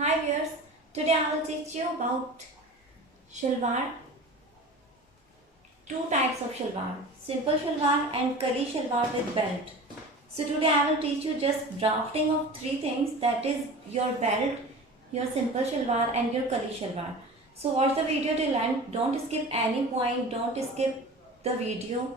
Hi viewers, today I will teach you about shalwar, two types of shalwar, simple shalwar and kali shalwar with belt. So today I will teach you just drafting of three things, that is your belt, your simple shalwar and your kali shalwar. So watch the video till end, don't skip any point, don't skip the video.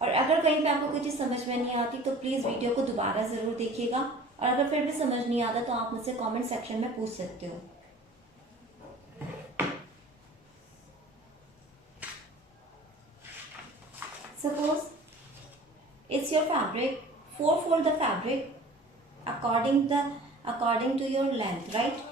और अगर कहीं पे आपको कोई चीज़ समझ में नहीं आती तो प्लीज़ वीडियो को दोबारा ज़रूर देखिएगा, और अगर फिर भी समझ नहीं आता तो आप मुझसे कमेंट सेक्शन में पूछ सकते हो. Suppose it's your fabric, fold the fabric according to your length, right?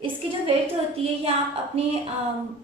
इसकी जो width होती है ये आप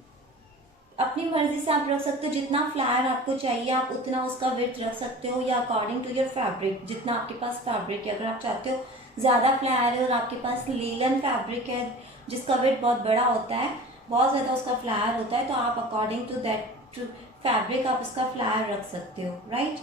अपनी मर्जी से आप रख सकते हो, जितना फ्लायर आपको चाहिए आप उतना उसका width रख सकते हो, या अकॉर्डिंग टू योर फैब्रिक, जितना आपके पास फैब्रिक है. अगर आप चाहते हो ज़्यादा फ्लायर है और आपके पास लीलन फैब्रिक है जिसका वेट बहुत बड़ा होता है, बहुत ज़्यादा उसका फ्लायर होता है, तो आप अकॉर्डिंग टू दैट फैब्रिक आप उसका फ्लायर रख सकते हो, राइट.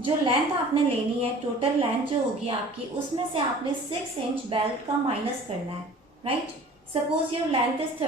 जो लेंथ आपने लेनी है, टोटल लेंथ जो होगी आपकी, उसमें से आपने 6 इंच बेल्ट का माइनस करना है, right. Suppose your length is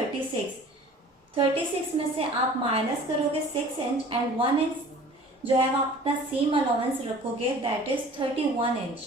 36 में से आप माइनस करोगे 6 इंच एंड 1 इंच जो है वो आप अपना सीम अलाउंस रखोगे, दैट इज 31 इंच.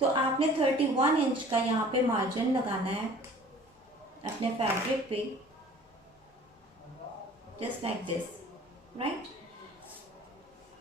तो आपने 31 इंच का यहाँ पे मार्जिन लगाना है अपने फैब्रिक पे, जस्ट लाइक दिस, राइट.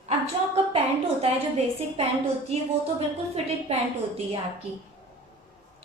अब जो आपका पैंट होता है, जो बेसिक पैंट होती है, वो तो बिल्कुल फिटेड पैंट होती है आपकी,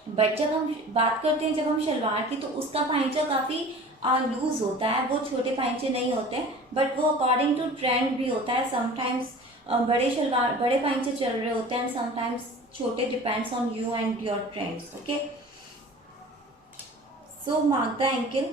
बट जब हम बात करते हैं जब हम शलवार की, तो उसका पाइंचा काफ़ी लूज होता है, वो छोटे पाइंचे नहीं होते, बट वो अकॉर्डिंग टू ट्रेंड भी होता है. समटाइम्स बड़े पाइंचे चल रहे होते हैं एंड समटाइम्स छोटे, depends on you and your trends. Okay, so mark the ankle.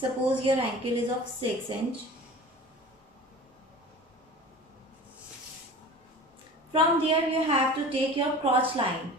Suppose your ankle is of 6 inch. From there you have to take your crotch line.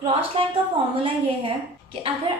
Crotch line का formula ये है कि अगर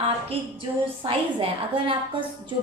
आपकी जो size है, अगर आपका जो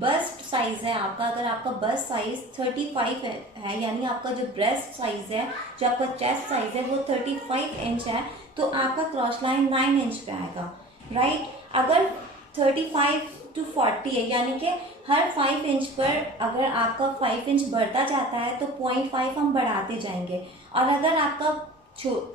बस्ट साइज़ है अगर आपका बस्ट साइज़ 35 है, यानी आपका जो ब्रेस्ट साइज़ है, जो आपका चेस्ट साइज़ है वो 35 इंच है, तो आपका क्रॉच लाइन 9 इंच पे आएगा, राइट. अगर 35 to 40 है, यानी कि हर 5 इंच पर अगर आपका 5 इंच बढ़ता जाता है तो 0.5 हम बढ़ाते जाएंगे, और अगर आपका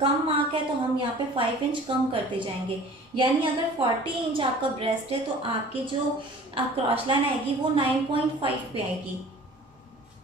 कम मार्क है तो हम यहाँ पे 5 इंच कम करते जाएंगे. यानी अगर 40 इंच आपका ब्रेस्ट है तो आपकी जो क्रॉच लाइन आएगी वो 9.5 पे आएगी.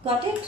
Got it?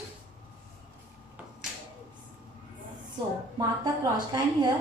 So mark the क्रॉच line here.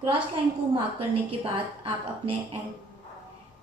Cross line को मार्क करने के बाद आप अपने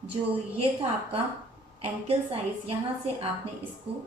जो ये था आपका एंकल साइज, यहाँ से आपने इसको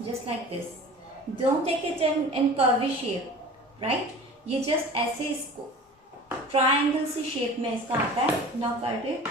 just like this. Don't take it in curvy shape, right? ये just ऐसे इसको ट्रायंगल सी शेप में इसका आता है. Now cut it.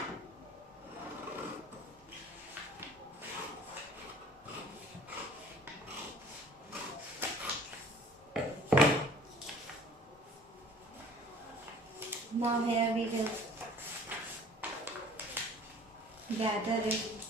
Now here we will gather it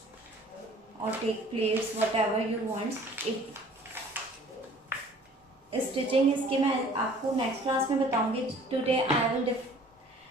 or take place whatever you want. Stitching इसकी मैं आपको नेक्स्ट क्लास में बताऊंगी. Today I will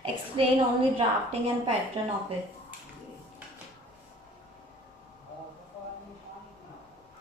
explain only drafting and pattern of it.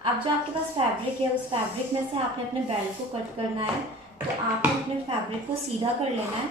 अब जो आपके पास फैब्रिक है, उस फैब्रिक में से आपने अपने बेल्ट को कट करना है, तो आपको अपने फैब्रिक को सीधा कर लेना है.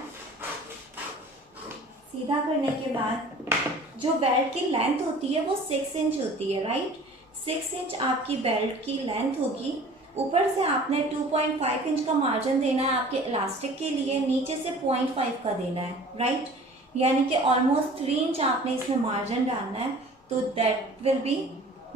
सीधा करने के बाद जो बेल्ट की लेंथ होती है वो 6 इंच होती है, राइट. 6 इंच आपकी बेल्ट की लेंथ होगी. ऊपर से आपने 2.5 इंच का मार्जिन देना है आपके इलास्टिक के लिए, नीचे से 0.5 का देना है, राइट. यानी कि ऑलमोस्ट 3 इंच आपने इसमें मार्जिन डालना है, तो that will be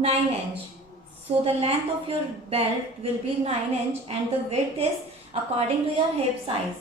9 inch. So the length of your belt will be 9 inch and the width is according to your hip size.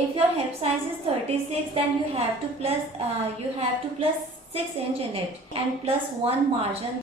If your hip size is 36, then you have to plus 6 inch in it and plus 1 margin.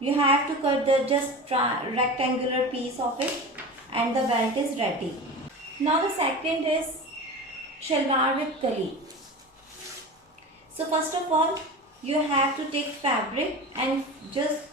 You have to cut the just rectangular piece of it and the belt is ready. Now the second is shalwar with kali. So first of all, you have to take fabric and just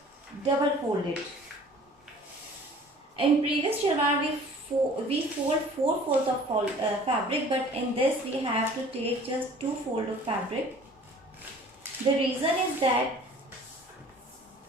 double fold it. In previous shalwar we fold 4 folds of fabric, but in this we have to take just 2 folds of fabric. The reason is that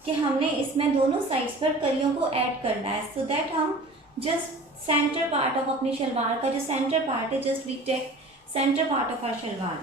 कि हमने इसमें दोनों sides पर कलियों को add करना है, so that हम जस्ट सेंटर पार्ट ऑफ अपनी शलवार का जो सेंटर पार्ट है, just we take centre part of our shalwar.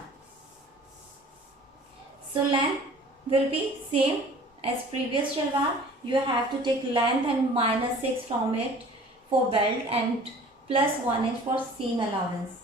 So length will be same as previous shalwar. You have to take length and -6 from it for belt and +1 inch for seam allowance.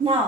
Now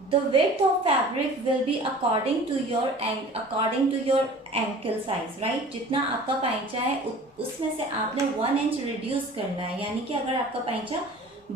the width of fabric will be according to your ankle size, right? जितना आपका पैंचा है उसमें से आपने 1 inch reduce करना है. यानी कि अगर आपका पैंचा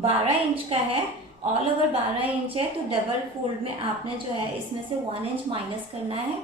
12 इंच का है, ऑल ओवर 12 इंच है, तो डबल फोल्ड में आपने जो है इसमें से 1 इंच माइनस करना है.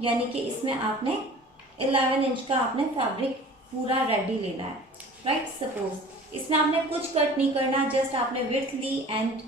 यानी कि इसमें आपने 11 इंच का आपने फैब्रिक पूरा रेडी लेना है, राइट? सपोज इसमें आपने कुछ कट नहीं करना, जस्ट आपने विड्थ ली एंड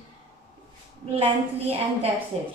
लेंथ ली and that's it.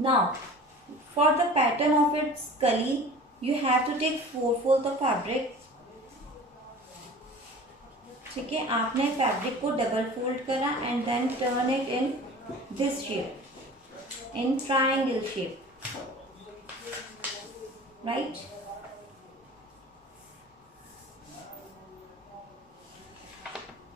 Now for the pattern of its कली you have to take 4 fold of fabric. ठीक है, आपने फैब्रिक को डबल फोल्ड करा and then turn it in this shape, in triangle shape, right?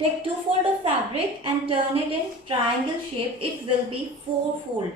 Take 2 fold of fabric and turn it in triangle shape. It will be 4 fold.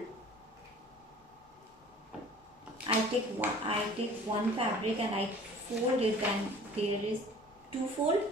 I take one fabric and I fold it and there is 2 fold.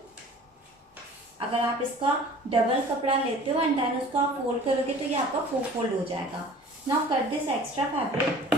अगर आप इसका double कपड़ा लेते हो and then उसको आप fold करोगे तो ये आपका 4 फोल्ड हो जाएगा. Now cut this extra fabric.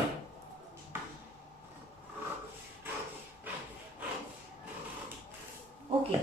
Okay,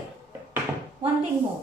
one thing more.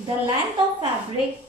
The length of fabric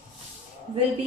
will be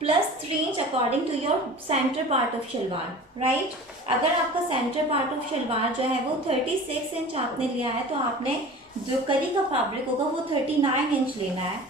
+3 inch according to your center part of shalwar, right? अगर आपका सेंटर पार्ट ऑफ शलवार जो है वो 36 इंच आपने लिया है, तो आपने जो कली का फैब्रिक होगा वो 39 इंच लेना है,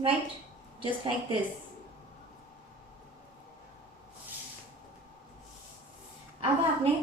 राइट? Just like this. अब आपने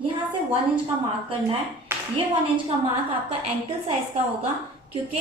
यहाँ से 1 इंच का मार्क करना है. ये 1 इंच का मार्क आपका एंकल साइज का होगा, क्योंकि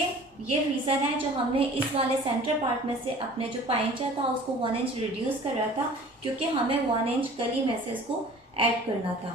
ये रीज़न है जो हमने इस वाले सेंटर पार्ट में से अपने जो पैंचा था उसको 1 इंच रिड्यूस कर रहा था, क्योंकि हमें 1 इंच कली में से इसको ऐड करना था.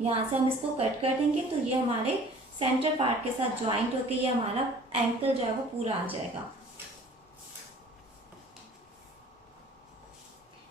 यहाँ से हम इसको कट कर देंगे तो ये हमारे सेंटर पार्ट के साथ ज्वाइंट होकर ये हमारा एंकल जो है वो पूरा आ जाएगा.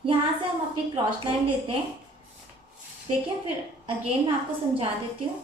यहाँ से हम अपनी क्रॉस लाइन लेते हैं. देखिए, फिर अगेन मैं आपको समझा देती हूँ.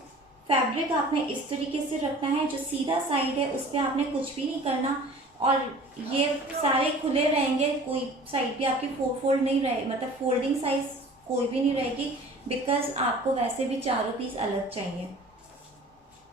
फैब्रिक आपने इस तरीके से रखना है, जो सीधा साइड है उस पर आपने कुछ भी नहीं करना, और ये सारे खुले रहेंगे. कोई साइड भी आपकी 4 फोल्ड नहीं रहे, मतलब फोल्डिंग साइज कोई भी नहीं रहेगी, बिकॉज आपको वैसे भी चारों पीस अलग चाहिए.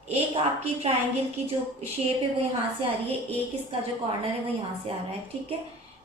एक आपकी ट्रायंगल की जो शेप है वो यहाँ से आ रही है, एक इसका जो कॉर्नर है वो यहाँ से आ रहा है. ठीक है,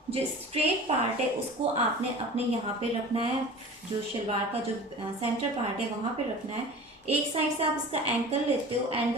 जो स्ट्रेट पार्ट है उसको आपने अपने यहाँ पे रखना है, जो शलवार का जो सेंटर पार्ट है वहाँ पे रखना है. एक साइड से आप इसका एंकल लेते हो and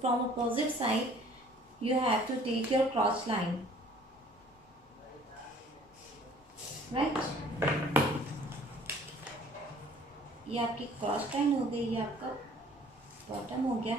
from opposite side you have to take your cross line, right? ये आपकी क्रॉस लाइन हो गई, ये आपका बॉटम हो गया.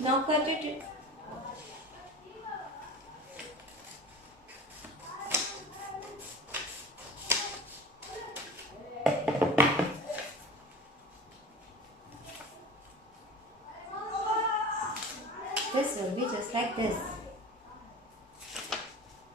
Now cut it. This will be just like this.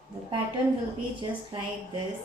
The pattern will be just like this,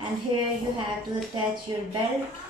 and here you have to attach your belt.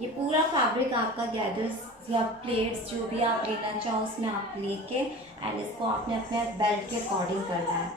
ये पूरा फैब्रिक आपका गैदर्स या प्लेट्स जो भी आप लेना चाहो उसमें आप लेके एंड इसको आपने अपने बेल्ट के अकॉर्डिंग करना है.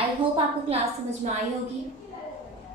आई होप आपको क्लास समझ में आई होगी।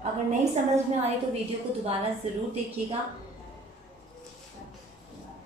अगर नहीं समझ में आ रही तो वीडियो को दोबारा ज़रूर देखिएगा।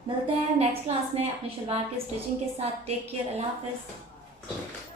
मिलते हैं नेक्स्ट क्लास में अपने शलवार के स्टिचिंग के साथ। टेक केयर, अल्लाह हाफ़िज़।